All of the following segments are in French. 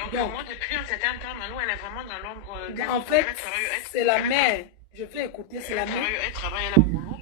Donc, moi, depuis un certain temps, Manu, elle est vraiment dans l'ombre. En fait, c'est la mère. Je vais écouter, c'est la mère. Elle travaille là au boulot.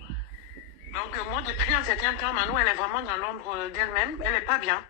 Donc, moi, depuis un certain temps, Manu, elle est vraiment dans l'ombre d'elle-même. Elle n'est pas bien.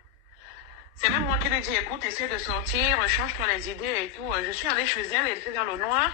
C'est même moi qui lui ai dit, écoute, essaie de sortir, change-toi les idées et tout. Je suis allée chez elle, elle était dans le noir.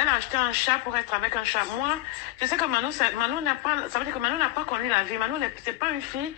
Elle a acheté un chat pour être avec un chat. Moi, je sais que Manu n'a pas, ça veut dire que Manu n'a pas connu la vie. Manu, c'est pas une fille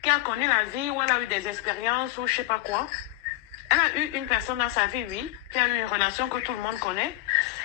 qui a connu la vie, où elle a eu des expériences, ou je sais pas quoi. Elle a eu une personne dans sa vie, oui, qui a eu une relation que tout le monde connaît.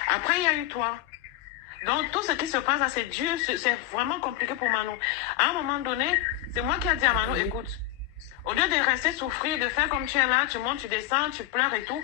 Après, il y a eu toi. Donc, tout ce qui se passe là, c'est Dieu, c'est vraiment compliqué pour Manu. À un moment donné, c'est moi qui ai dit à Manu, écoute, au lieu de rester souffrir, de faire comme tu es là, tu montes, tu descends, tu pleures et tout,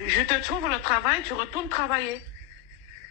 je te trouve le travail, tu retournes travailler.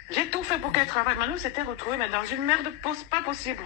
J'ai tout fait pour qu'elle travaille. Manu s'était retrouvée mais dans une merde pas possible.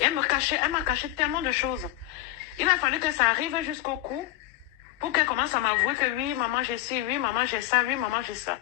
Et elle m'a caché tellement de choses. Il a fallu que ça arrive jusqu'au cou pour qu'elle commence à m'avouer que oui, maman j'ai ci, oui, maman j'ai ça, oui, maman j'ai ça.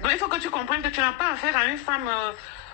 Donc il faut que tu comprennes que tu n'as pas affaire à une femme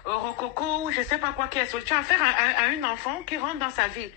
rococo ou je ne sais pas quoi qui est seule. Tu as affaire à une enfant qui rentre dans sa vie.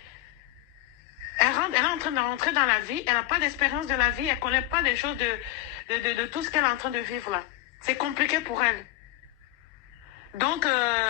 Elle est en train de rentrer dans la vie, elle n'a pas d'expérience de la vie, elle ne connaît pas les choses de tout ce qu'elle est en train de vivre là. C'est compliqué pour elle. Donc,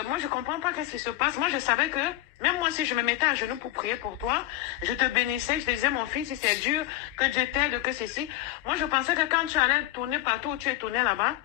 moi, je ne comprends pas qu'est-ce qui se passe. Moi, je savais que, même moi, si je me mettais à genoux pour prier pour toi, je te bénissais, je te disais, mon fils, si c'est dur, que Dieu t'aide, que ceci. Moi, je pensais que quand tu allais tourner partout où tu es tourné là-bas,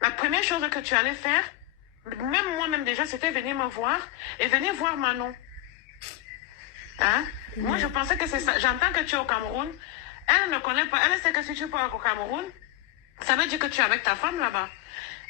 la première chose que tu allais faire, même moi-même déjà, c'était venir me voir et venir voir Manon. Hein? Moi, je pensais que c'est ça. J'entends que tu es au Cameroun. Elle ne connaît pas. Elle sait que si tu pars au Cameroun, ça veut dire que tu es avec ta femme là-bas.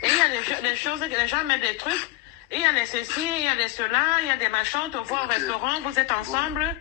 Et il y a des choses, les gens mettent des trucs. Et il y a des ceci, il y a des cela, il y a des machins, on te voit au restaurant, vous êtes ensemble.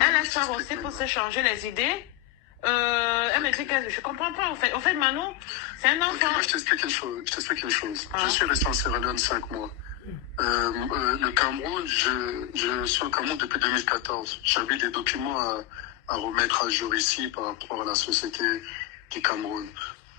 Elle sort aussi pour se changer les idées. Elle me dit que je comprends pas, en fait. En fait, Manon, c'est un enfant. Moi, je t'explique une chose. Je suis resté en Sierra Leone 5 mois. Le Cameroun, je suis au Cameroun depuis 2014. J'avais des documents à remettre à jour ici par rapport à la société du Cameroun.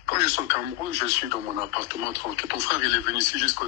Quand je suis au Cameroun, je suis dans mon appartement tranquille. Ton frère, il est venu ici jusqu'à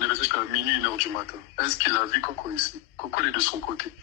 minuit, 1h du matin. Est-ce qu'il a vu Coco ici? Coco, il est de son côté.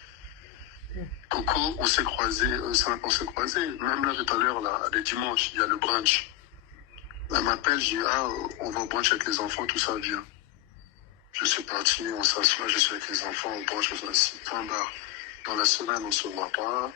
Coco, on s'est croisés, Même là, tout à l'heure, là, les dimanches, il y a le brunch. Elle m'appelle, je dis, on va au brunch avec les enfants, tout ça, viens. Je suis parti, on s'assoit, je suis avec les enfants, au brunch, on s'assoit. Point barre. Dans la semaine, on ne se voit pas.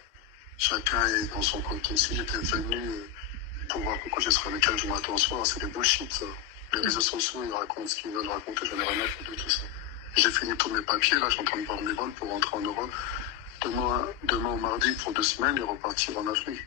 Chacun est dans son côté. Si j'étais venu pour voir pourquoi je serais avec elle, je m'attends au soir, c'est des bullshit, ça. Les réseaux sociaux, ils racontent ce qu'ils veulent raconter, j'en ai rien à foutre de tout ça. J'ai fini tous mes papiers, là, je suis en train de voir mes vols pour rentrer en Europe. Demain au mardi, pour 2 semaines, et repartir en Afrique.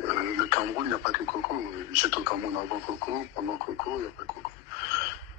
Le Cameroun, il n'y a pas que Coco. J'étais au Cameroun avant Coco, pendant Coco, il n'y a pas Coco.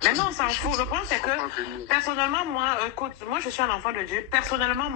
Mais non, on s'en fout. Le problème, c'est que, personnellement, moi, écoute, moi, je suis un enfant de Dieu. Personnellement,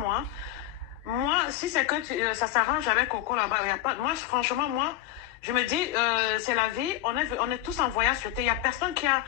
moi, si c'est que ça s'arrange avec Coco là-bas, il n'y a pas. Moi, franchement, moi, je me dis, c'est la vie. On est tous en voyage sur Terre. Il n'y a personne qui a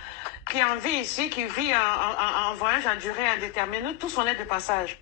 envie ici, qui vit en voyage à durée indéterminée. Nous, tous, on est de passage.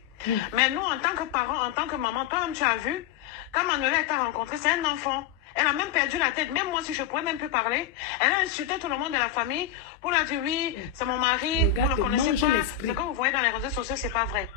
Mais nous, en tant que parents, en tant que maman, toi-même, tu as vu, quand Manuela t'a rencontré, c'est un enfant. Elle a même perdu la tête. Même moi, si je pouvais même plus parler, elle a insulté tout le monde de la famille pour leur dire oui, c'est mon mari, vous ne le connaissez pas. Ce que vous voyez dans les réseaux sociaux, c'est pas vrai.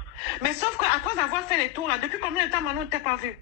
Mais sauf qu'à cause d'avoir fait les tours, là, depuis combien de temps Manu ne t'a pas vu?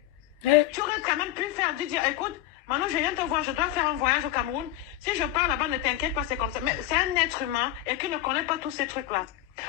Tu aurais quand même pu dire, écoute, Manu, je viens te voir, je dois faire un voyage au Cameroun. Si je pars là-bas, ne t'inquiète pas, c'est comme ça. Mais c'est un être humain et qui ne connaît pas tous ces trucs-là.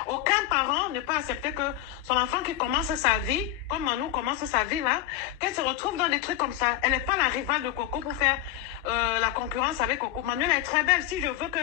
Aucun parent ne peut accepter que son enfant qui commence sa vie, comme Manu commence sa vie là, qu'elle se retrouve dans des trucs comme ça. Elle n'est pas la rivale de Coco pour faire la concurrence avec Coco. Manuela est très belle. Si je veux que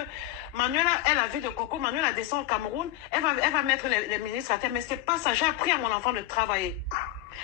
Manuela ait la vie de Coco, Manuela descend au Cameroun, elle va mettre les ministres à terre. Mais c'est pas ça. J'ai appris à mon enfant de travailler.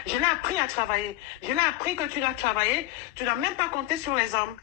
Je l'ai appris à travailler. Je l'ai appris que tu dois travailler. Tu ne dois même pas compter sur les hommes.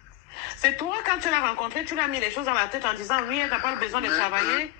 C'est toi, quand tu l'as rencontré, tu l'as mis les choses dans la tête en disant oui, elle n'a pas besoin de travailler.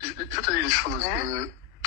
Je vais te dire une chose.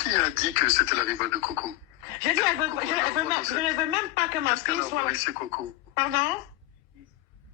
Qui a dit que c'était la rivale de Coco? J'ai dit, je ne veux même pas que ma fille soit... Coco. Pardon?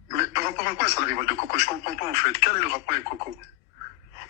Mais par rapport à quoi c'est la rivale de Coco? Je comprends pas en fait. Quel est le rapport avec Coco?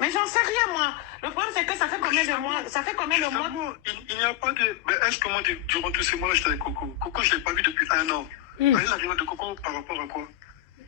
Mais j'en sais rien, moi. Le problème, c'est que ça fait combien de mois? Ça fait combien de mois? Il n'y a pas de... Mais est-ce que moi, durant tous ces mois, j'étais avec Coco? Coco, je ne l'ai pas vu depuis 1 an. Quelle est la rivale de Coco par rapport à quoi?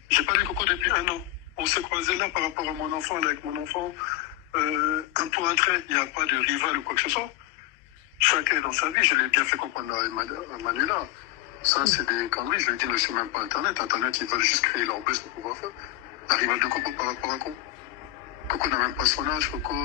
Je n'ai pas vu Coco depuis 1 an. On s'est croisés là par rapport à mon enfant, avec mon enfant. Un pour un trait, il n'y a pas de rival ou quoi que ce soit. Chacun est dans sa vie, je l'ai bien fait comprendre à Manuela. Ça, c'est des conneries. Je lui dis, ne c'est même pas Internet. Internet, ils veulent juste créer leur buzz pour pouvoir faire. La rivale de Coco par rapport à quoi? Coco n'a même pas son âge. Coco,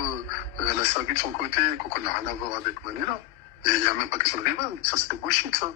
elle a sa vie de son côté. Coco n'a rien à voir avec Manila. Et il n'y a même pas question de rival. Ça, c'est des bullshit, ça.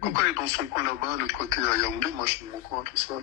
Coco est dans son coin là-bas, de l'autre côté à Yaoundé. Moi, je suis dans mon coin, tout ça.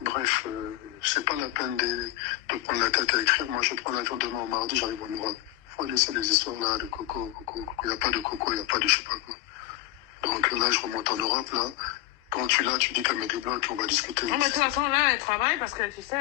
Bref, c'est pas la peine de prendre la tête à écrire. Moi, je prends l'avion demain au mardi, j'arrive en Europe. Faut laisser les histoires là de Coco. Il n'y a pas de Coco, il n'y a pas de je sais pas quoi. Donc là, je remonte en Europe, là. Quand tu l'as, tu dis qu'elle met des blocs, on va discuter. Non, mais de toute façon, là, elle travaille parce que, tu sais,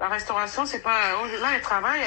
la restauration, c'est pas... Là, elle travaille.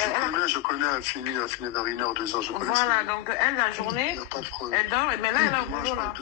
Je connais, elle finit vers 1h, 2h, je connais. Voilà, donc elle, la journée, elle dort, mais là, elle a un boulot, là.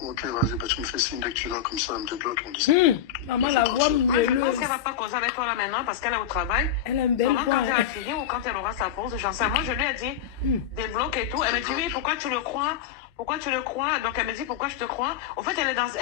Ok, vas-y, bah, tu me fais signe dès que tu l'as, comme ça, elle me débloque, on discute. Maman, la voix me je pense qu'elle va pas causer avec toi là maintenant parce qu'elle est au travail. Elle a une belle voix. Quand elle a fini ou quand elle aura sa pause, j'en sais. Moi, je lui ai dit, débloque et tout. Elle me dit, oui, pourquoi tu le crois? Pourquoi tu le crois? Donc elle me dit, pourquoi je te crois? En fait, elle est dans sa...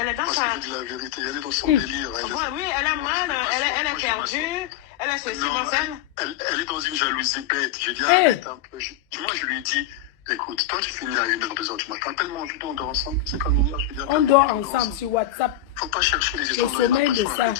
Je dis la vérité, elle est dans son délire. Oui, elle a mal, elle est perdue. Elle a ceci dans scène. Elle est dans une jalousie bête. Je dis, arrête un peu. Moi, je lui ai dit, écoute, toi, tu finis à 1h, 2h du matin. Appelle-moi en vidéo, on dort ensemble. C'est comme hier, je lui dis, on dort ensemble sur WhatsApp. Faut pas chercher les histoires. Le sommeil de ça.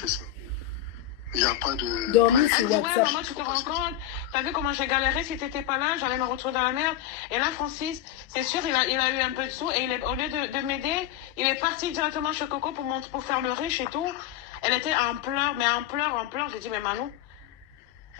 Il n'y a pas de... Dormir sur Ouais, WhatsApp. maman, tu te rends compte? T'as vu comment j'ai galéré si t'étais pas là? J'allais me retrouver dans la merde. Et là, Francis, c'est sûr, il a eu un peu de sous et au lieu de m'aider, il est parti directement chez Coco pour faire le riche et tout. Elle était en pleurs, mais en pleurs. J'ai dit, mais Manou,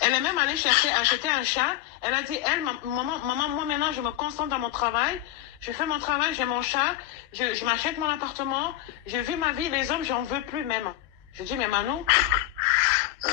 elle est même allée acheter un chat. Elle a dit, maman, moi maintenant, je me concentre dans mon travail. Je fais mon travail, j'ai mon chat. Je m'achète mon appartement. Je vis ma vie. Les hommes, j'en veux plus même. Je dis, mais Manou...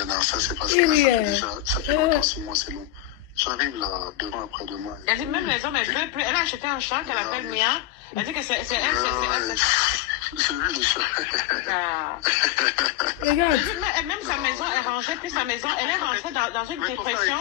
non, ça c'est parce que ça fait longtemps, 6 mois, c'est long. J'arrive là, demain, après-demain. Elle dit même les hommes, elle veut plus. Elle a acheté un chat qu'elle appelle Mia. Elle dit que c'est elle, c'est elle. J'ai vu le chat. Regarde. Même sa maison, elle rangeait plus sa maison. Elle est rentrée dans une dépression.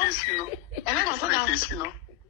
Elle est rentrée dans...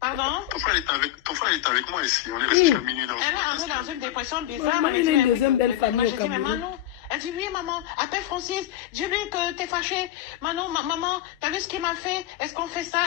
Pardon? Ton frère est avec moi ici. On est resté jusqu'à minuit. Elle est rentrée dans une dépression bizarre. Maman, il a une deuxième belle famille au Cameroun. Elle dit, oui, maman, appelle Francis, dis-lui que t'es fâchée. Maman, t'as vu ce qu'il m'a fait? Est-ce qu'on fait ça?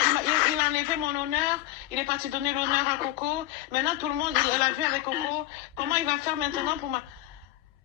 Il a enlevé mon honneur. Il est parti donner l'honneur à Coco. Maintenant, tout le monde, elle a vu avec Coco. Comment il va faire maintenant pour ma...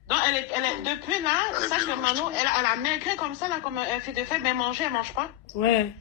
Donc, depuis là, sache que Manon, elle a maigré comme ça, là, comme un fille de fête, mais manger, elle mange pas. Ouais.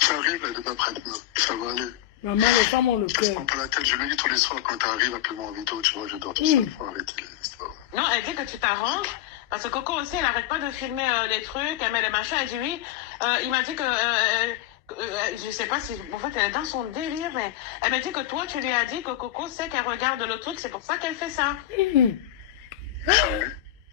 J'arrive demain après-demain. Ça va aller. Maman, les femmes ont le cœur. Je prends pas la tête. Je me dis tous les soirs, quand t'arrives, appelle-moi en vidéo, tu vois, je dors tout seul. Il faut arrêter les histoires. Non, elle dit que tu t'arranges. Parce que Coco aussi, elle arrête pas de filmer des trucs, elle met les machins, elle dit oui. Il m'a dit que, je sais pas si, en fait, elle est dans son délire, mais elle m'a dit que toi, tu lui as dit que Coco sait qu'elle regarde le truc, c'est pour ça qu'elle fait ça. Mais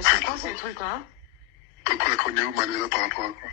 c'est quoi ces trucs-là? Coco, elle connaît où Manuela par rapport à quoi?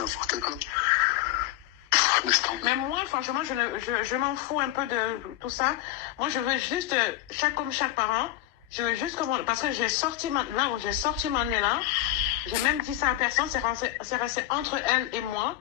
N'importe quoi. Mais moi, franchement, je m'en fous un peu de tout ça. Moi, je veux juste, comme chaque parent, je veux juste parce que j'ai sorti Manuela, j'ai même dit ça à personne, c'est resté entre elle et moi.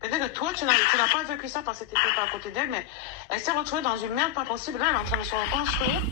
Peut-être que toi, tu n'as pas vécu ça parce que tu n'étais pas à côté d'elle, mais elle s'est retrouvée dans une merde pas possible. Là, elle est en train de se reconstruire.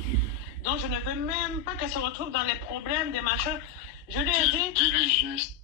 Donc, je ne veux même pas qu'elle se retrouve dans les problèmes, des machins. Je lui ai dit... Dis-lui juste.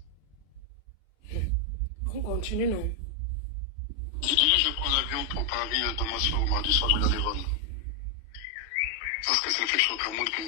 On continue, non? Dis-lui, je prends l'avion pour Paris demain soir ou mardi soir, je regarde les vols. Parce que c'est le fait que je suis au Cameroun qui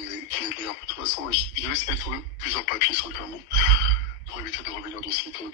est bien. De toute façon, je vais essayer de trouver plusieurs papiers sur le Cameroun pour éviter de revenir de sitôt.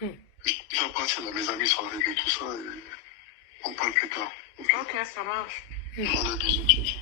Je vais partir là, mes amis sont arrivés, tout ça, et on parle plus tard. Ok, ça marche. On a des outils.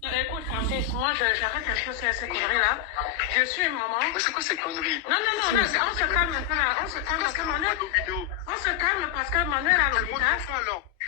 Écoute, Francis, moi, j'arrête un peu ces conneries-là. Je suis une maman. Mais c'est quoi ces conneries? Non, on se calme un peu là. On se calme parce que Manuel est à l'hôpital.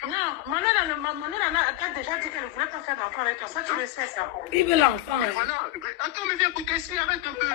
Non, Manuel a déjà dit qu'elle ne voulait pas faire d'enfant avec toi. Ça, tu le sais, ça. Il veut l'enfant. Voilà. Attends, mais viens écouter ici, arrête un peu.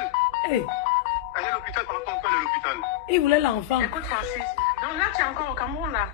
Hey. Elle est à l'hôpital, par rapport à quoi elle est à l'hôpital? Il voulait l'enfant. Écoute, Francis. Donc là, tu es encore au Cameroun, là.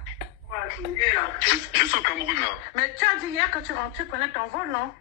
Je suis au Cameroun, là. Mais tu as dit hier que tu prenais ton vol, non?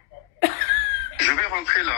Je vais rentrer là.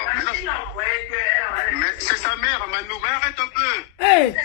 Mais c'est sa mère, Manou. Mais arrête un peu. Hey.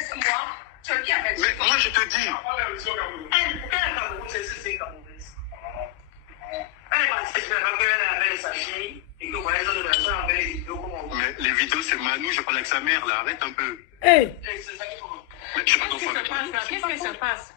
Mais moi, je te dis. Mais les vidéos, c'est Manou. Je parle avec sa mère, là. Arrête un peu. Hey. Mais je sais pas d'enfant avec toi. Qu'est-ce qui se passe?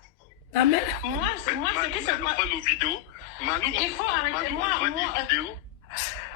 La mère. Moi, ce qui se passe... passe... nos vidéos. Manu, il faut arrêter. Manu,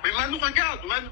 mais Manu, regarde, Manu.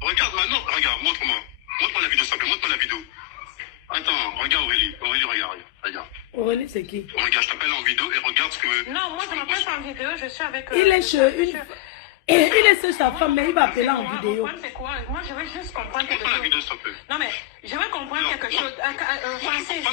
Regarde, Manu, regarde, montre-moi. Montre-moi la vidéo, s'il te plaît, montre-moi la vidéo. Attends, regarde Aurélie. Aurélie, regarde. Aurélie, c'est qui? Regarde, je t'appelle en vidéo et regarde ce que... Non, moi, je m'appelle pas en vidéo, je suis avec... Il est chez une... Il est chez sa femme, mais il va appeler en vidéo. Mon problème, c'est quoi? Moi, je veux juste comprendre quelque Montre-moi la chose. vidéo, s'il te plaît. Non, mais je veux comprendre quelque chose. Francis.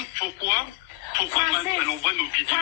Pourquoi elle envoie nos vidéos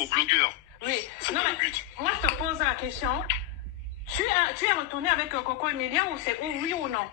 aux blogueurs? Oui. Non, mais moi, je te pose la question. Tu es retourné avec Coco Emilia ou c'est oui ou non?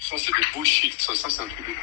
Ça, c'est des bullshit. Ça, c'est un truc de...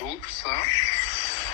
Donc, ça...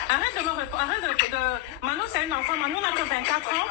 Arrête de me répondre. Arrête de... Manon, c'est une enfant. Manon n'a que 24 ans.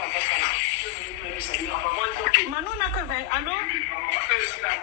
Manon n'a que 20... Allô?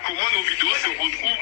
Comment nos vidéos se retrouvent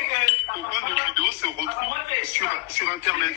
sur Internet?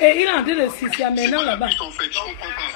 Et il est en train de s'y maintenant là-bas. En fait, je comprends pas.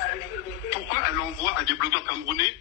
Pourquoi elle envoie à des blogueurs camerounais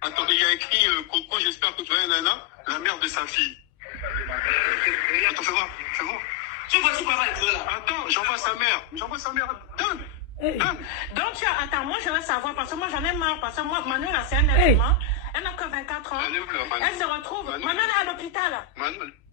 attendez, il y a écrit Coco, j'espère que tu vas nana, la mère de sa fille. Attends, fais voir. Tu vois là. Attends, j'envoie sa mère. Donne. Donc, attends, moi je veux savoir, parce que moi j'en ai marre, parce que moi, Manuel, c'est un élément. Elle n'a que 24 ans. Elle se retrouve. Manuel est à l'hôpital.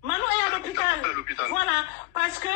Manon est à l'hôpital. Voilà, parce que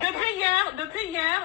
depuis hier,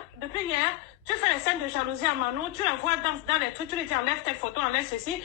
tu fais les scènes de jalousie à Manon, tu la vois dans les trucs, tu lui dis enlève tes photos, enlève ceci.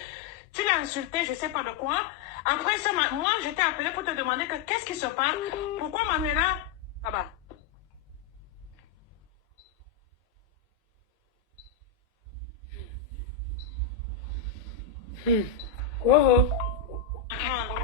Tu l'as insulté, je sais pas de quoi. Après ça, moi, je t'ai appelé pour te demander que qu'est-ce qui se passe. Pourquoi Manuela là-bas? Oh.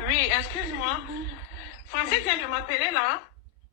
Oui, excuse-moi. Francis vient de m'appeler là.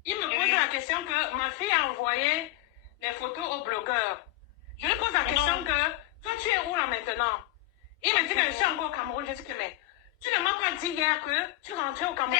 Il me pose la question que ma fille a envoyé les photos au blogueur. Je lui pose la question que toi, tu es où là maintenant? Il me dit que je suis encore au Cameroun. Je dis que mais tu ne m'as pas dit hier que tu rentrais au Cameroun.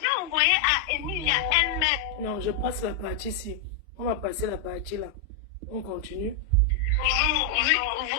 J'ai envoyé à Emilia elle-même. Non, je passe la partie ici. On va passer la partie là. On continue.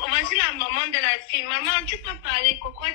Voici la maman de la fille. Maman, tu peux parler. Coco,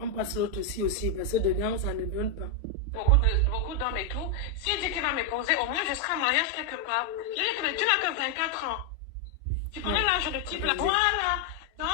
on passe l'autre aussi, parce que de Niang, ça ne donne pas. Beaucoup d'hommes et tout. S'il dit qu'il va m'épouser, au moins je serai en mariage quelque part. Je dis que tu n'as que 24 ans. Tu connais l'âge de type là. Voilà. Non,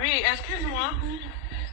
oui, excuse-moi.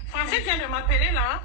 Francis vient de m'appeler là.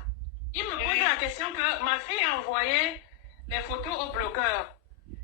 Il me pose la question que ma fille a envoyé les photos au blogueur.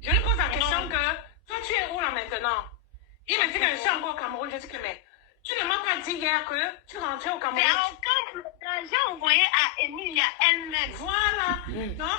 Je lui pose la question que toi tu es où là maintenant? Il me dit que je suis encore au Cameroun. Je dis que mais tu ne m'as pas dit hier que tu rentrais au Cameroun. J'ai envoyé à Emilia elle-même. Voilà. Non,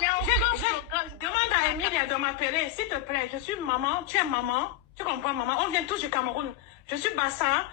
demande à Emilia de m'appeler, s'il te plaît. Je suis maman, tu es maman. Tu comprends, maman? On vient tous du Cameroun. Je suis Bassa.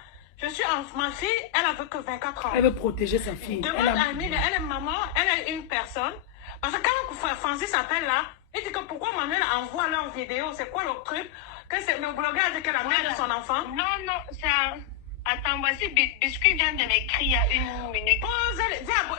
Ma fille, elle a que 24 ans. Elle veut protéger sa fille. Demande à Emilia, elle est maman, elle est une personne. Parce que quand Francis s'appelle là, il dit que pourquoi Manuel envoie leurs vidéos, c'est quoi le truc? Que c'est le blogueur dit que la mère de son enfant. Non, c'est un... Attends, voici, Biscuit vient de m'écrire il y a une minute.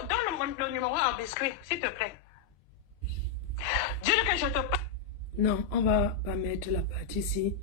Donne le numéro à Biscuit, s'il te plaît. Dis-le que je te parle. Non, on va pas mettre la partie ici.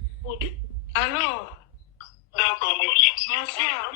Alors. D'accord. Bonsoir.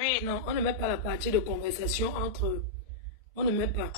Oui. Non, on ne met pas la partie de conversation entre eux. On ne met pas.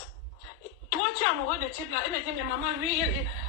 Toi, tu es amoureux de type là. Il me dit, mais maman, oui,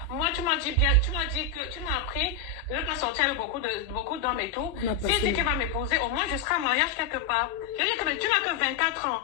moi, tu m'as dit bien, tu m'as dit que tu m'as appris. Je ne vais pas sortir avec beaucoup d'hommes et tout. S'il dit qu'il va m'épouser, au moins je serai en mariage quelque part. Je dis que mais tu n'as que 24 ans.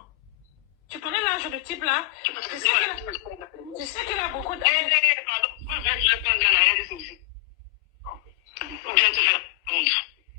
Tu connais l'âge de type là? Tu sais qu'il a beaucoup de...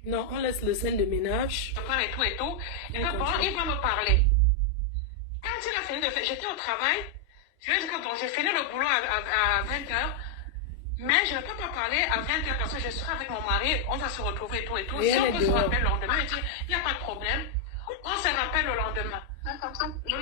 Non, on laisse le scène de ménage. Et tout et tout. Et que bon, il va me parler. Quand il a fini de faire, j'étais au travail. Je lui ai dit que bon, j'ai fini le boulot à 20h. Mais je ne peux pas parler à 20h parce que je serai avec mon mari. On va se retrouver et tout et tout. Si on peut se rappeler le lendemain, il dit, il n'y a pas de problème. On se rappelle le lendemain. Le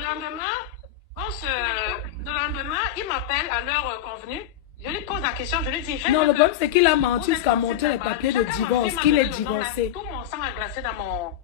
lendemain, il m'appelle à l'heure convenue. Je lui pose la question, je lui dis... Non, le problème, c'est qu'il a menti jusqu'à montrer les papiers de divorce, qu'il est divorcé. Tout mon sang a glacé dans mon...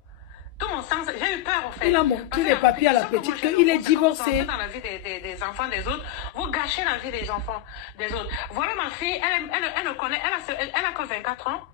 Tout mon sang, j'ai eu peur, en fait. Il a montré les papiers à la petite qu'il est divorcé. Dans la vie des enfants des autres, vous gâchez la vie des enfants des autres. Voilà ma fille, elle le connaît, elle a que 24 ans.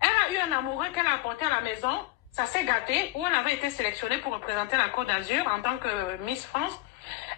Elle a eu un amoureux qu'elle a apporté à la maison. Ça s'est gâté, où elle avait été sélectionnée pour représenter la Côte d'Azur en tant que Miss France.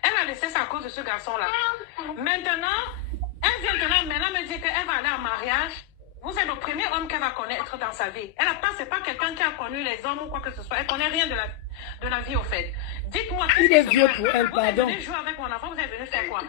Elle a laissé ça à cause de ce garçon-là. Maintenant, Elle vient maintenant me dire qu'elle va aller en mariage. Vous êtes le premier homme qu'elle va connaître dans sa vie. Elle a pas, c'est pas quelqu'un qui a connu les hommes ou quoi que ce soit. Elle connaît rien de la vie, au fait. Dites-moi. Il est vieux pour elle, pardon. Vous êtes venu jouer avec mon enfant, vous êtes venu faire quoi?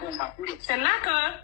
C'est là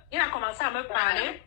qu'il a commencé à me parler.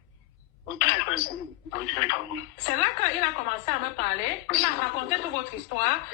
C'est là qu'il a commencé à me parler. Il m'a raconté toute votre histoire.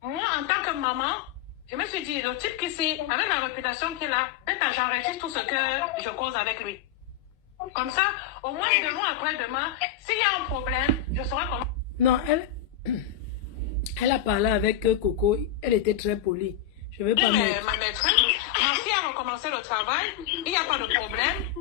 Moi, en tant que maman, je me suis dit, le type qui c'est, avec la réputation qu'il a, peut-être j'enregistre tout ce que je cause avec lui. Comme ça, au moins demain après-demain, s'il y a un problème, je saurai comment. Non, elle a parlé avec Coco. Elle était très polie. Je ne vais pas mettre. Ma fille a recommencé le travail. Il n'y a pas de problème.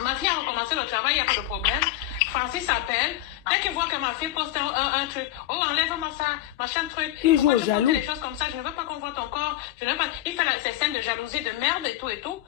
Ma fille a recommencé le travail. Il n'y a pas de problème. Francis appelle. Dès qu'il voit que ma fille poste un truc. Oh, enlève-moi ça, machin truc. Il joue au jaloux. Des choses comme ça. Je ne veux pas qu'on voit ton corps. Je ne veux pas. Il fait ces scènes de jalousie, de merde et tout et tout.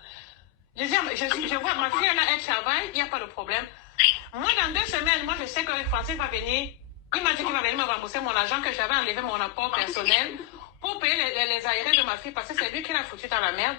Je vois, ma fille, elle travaille, il n'y a pas de problème. Moi, dans 2 semaines, moi, je sais que Francis va venir. Il m'a dit qu'il va venir me rembourser mon argent, que j'avais enlevé mon apport personnel pour payer les aérés de ma fille, parce que c'est lui qui l'a foutu dans la merde.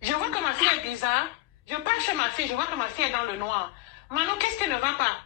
Je vois que ma fille est bizarre. Je parle chez ma fille, je vois que ma fille est dans le noir. Manon, qu'est-ce qui ne va pas?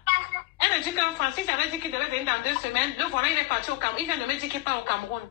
Elle me dit que Francis avait dit qu'il devait venir dans 2 semaines. Le voilà, il est parti au Cameroun. Il vient de me dire qu'il part au Cameroun.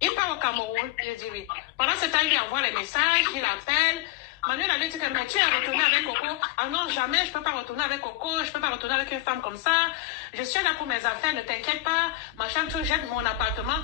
Il part au Cameroun, je dis oui. Pendant ce temps, il lui envoie les messages, il appelle. Manuel a dit que mais tu es retourné avec Coco. Ah non, jamais, je ne peux pas retourner avec Coco, je ne peux pas retourner avec une femme comme ça. Je suis là pour mes affaires, ne t'inquiète pas. Machin, tout, j'aide mon appartement.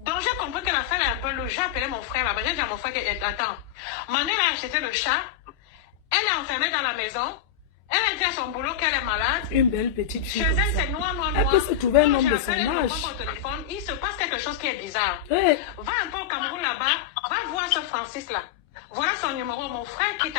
Donc j'ai compris que l'affaire est un peu louche. J'ai appelé mon frère là-bas. J'ai dit à mon frère, attends, Manuel a acheté le chat. Elle est enfermée dans la maison. Elle a dit à son boulot qu'elle est malade. Une belle petite fille. Chez elle, c'est noir. Elle peut se trouver un homme de son âge. Il se passe quelque chose qui est bizarre. Hey. Va un peu au Cameroun là-bas. Va voir ce Francis-là. Voilà son numéro, mon frère qui est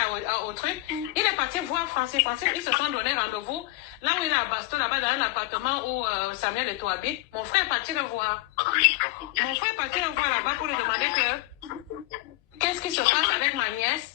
au truc. Il est parti voir Francis. Francis, ils se sont donné rendez-vous. Là où il est à Basto, là-bas, dans un appartement où Samuel et toi habitent. Mon frère est parti le voir. Mon frère est parti le voir là-bas pour lui demander qu'est-ce qui se passe avec ma nièce.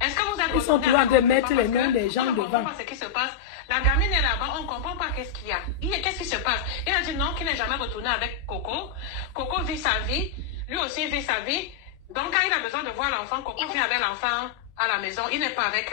Est-ce que vous êtes Ils sont droits de mettre les noms des gens devant. On ne comprend pas ce qui se passe. La gamine est là-bas, on ne comprend pas qu'est-ce qu'il y a. Qu'est-ce qui se passe? Il a dit non, qu'il n'est jamais retourné avec Coco. Coco vit sa vie. Lui aussi vit sa vie. Donc, quand il a besoin de voir l'enfant, Coco vient avec l'enfant à la maison. Il n'est pas avec,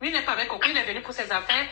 lui n'est pas avec Coco, il est venu pour ses affaires.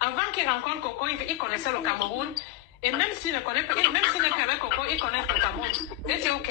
Avant qu'il rencontre Coco, il connaissait le Cameroun. Et même s'il ne connaît pas, même s'il n'est pas avec Coco, il connaît le Cameroun. Et c'est OK.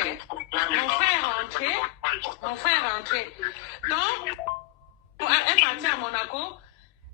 Mon frère est rentré. Donc, elle est partie à Monaco.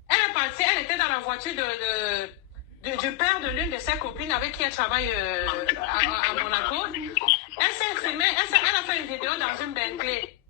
Elle est partie, elle était dans la voiture du père de l'une de ses copines avec qui elle travaille à Monaco. Elle s'est filmée, elle a fait une vidéo dans une Bentley.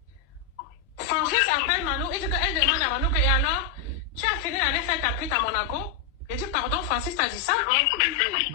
Francis appelle Manou, elle demande à Manou, et alors, tu as fini d'aller faire ta pute à Monaco? Je dis, pardon, Francis t'a dit ça?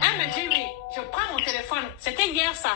Elle me dit, oui, je prends mon téléphone. C'était hier ça.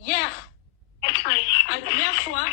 Hier soir,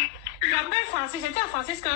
j'appelle Francis, je dis à Francis que,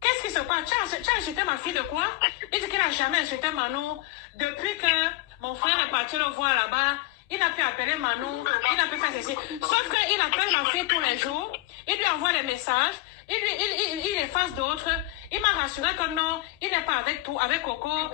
qu'est-ce qui se passe? Tu as insulté ma fille de quoi? Il dit qu'il n'a jamais insulté Manou. Depuis que mon frère est parti le voir là-bas, il n'a pu appeler Manou, il n'a pu faire ceci. Sauf qu'il appelle ma fille tous les jours, il lui envoie des messages, il efface d'autres. Il m'a rassuré que non, il n'est pas avec Coco,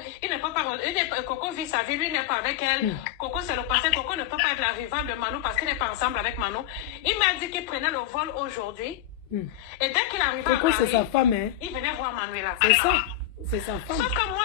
Coco vit sa vie, lui n'est pas avec elle. Coco c'est le passé, Coco ne peut pas être la rivale de Manou parce qu'il n'est pas ensemble avec Manou. Il m'a dit qu'il prenait le vol aujourd'hui. Et dès qu'il arrivait Coco, c'est sa femme, hein? Il venait voir Manuela. C'est ça, c'est sa femme. Sauf que moi,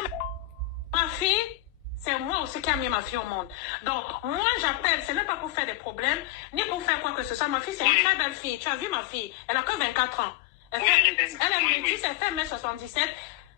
ma fille, c'est moi aussi qui a mis ma fille au monde. Donc, moi, j'appelle, ce n'est pas pour faire des problèmes, ni pour faire quoi que ce soit. Ma fille, c'est une très belle fille. Tu as vu ma fille? Elle a que 24 ans. Elle est métisse, elle fait 1m77.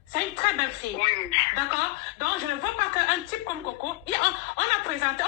C'est une très belle fille. D'accord? Donc, je ne veux pas qu'un type comme Coco... On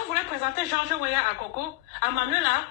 voulait présenter George Weah à Coco, à Manuela.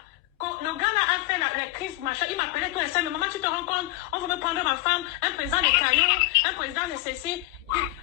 Le gars là a fait les crises, machin. Il m'appelait tous les 5 minutes. Maman, tu te rends compte? On veut me prendre ma femme, un président des cailloux, un président de ceci.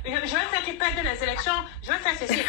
Je vais faire qu'il perde les élections. Je vais faire ceci.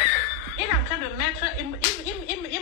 Il est en train de mettre...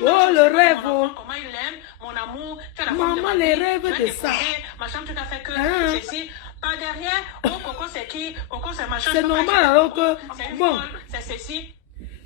Oh, le rêve! Comment il aime, mon amour. Maman, les rêves de ça. Machin, tu as fait que ceci. Par derrière, oh, Coco, c'est qui? Coco, c'est machin. C'est normal alors que... Bon. C'est ceci.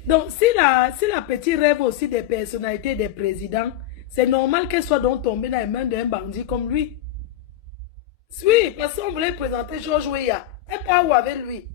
Donc, si la petite rêve aussi des personnalités des présidents, c'est normal qu'elle soit donc tombée dans les mains d'un bandit comme lui. Oui, parce qu'on voulait présenter George Weah. Elle part où avec lui?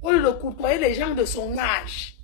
Au lieu de côtoyer les gens de son âge.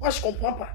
Moi, je ne comprends pas.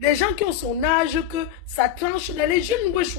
Les gens qui ont son âge, que ça tranche, les jeunes wesh.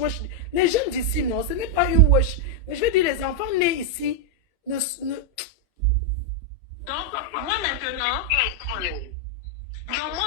Les jeunes d'ici, non, ce n'est pas une wesh. Mais je veux dire, les enfants nés ici, Donc, moi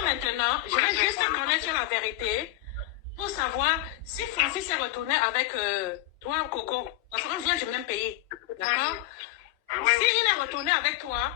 maintenant, je vais juste connaître la vérité pour savoir si Francis est retourné avec toi, Coco. Parce qu'on vient du même pays. D'accord? S'il est retourné avec toi,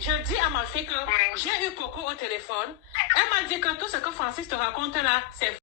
je dis à ma fille que j'ai eu Coco au téléphone. Elle m'a dit que tout ce que Francis te raconte là, c'est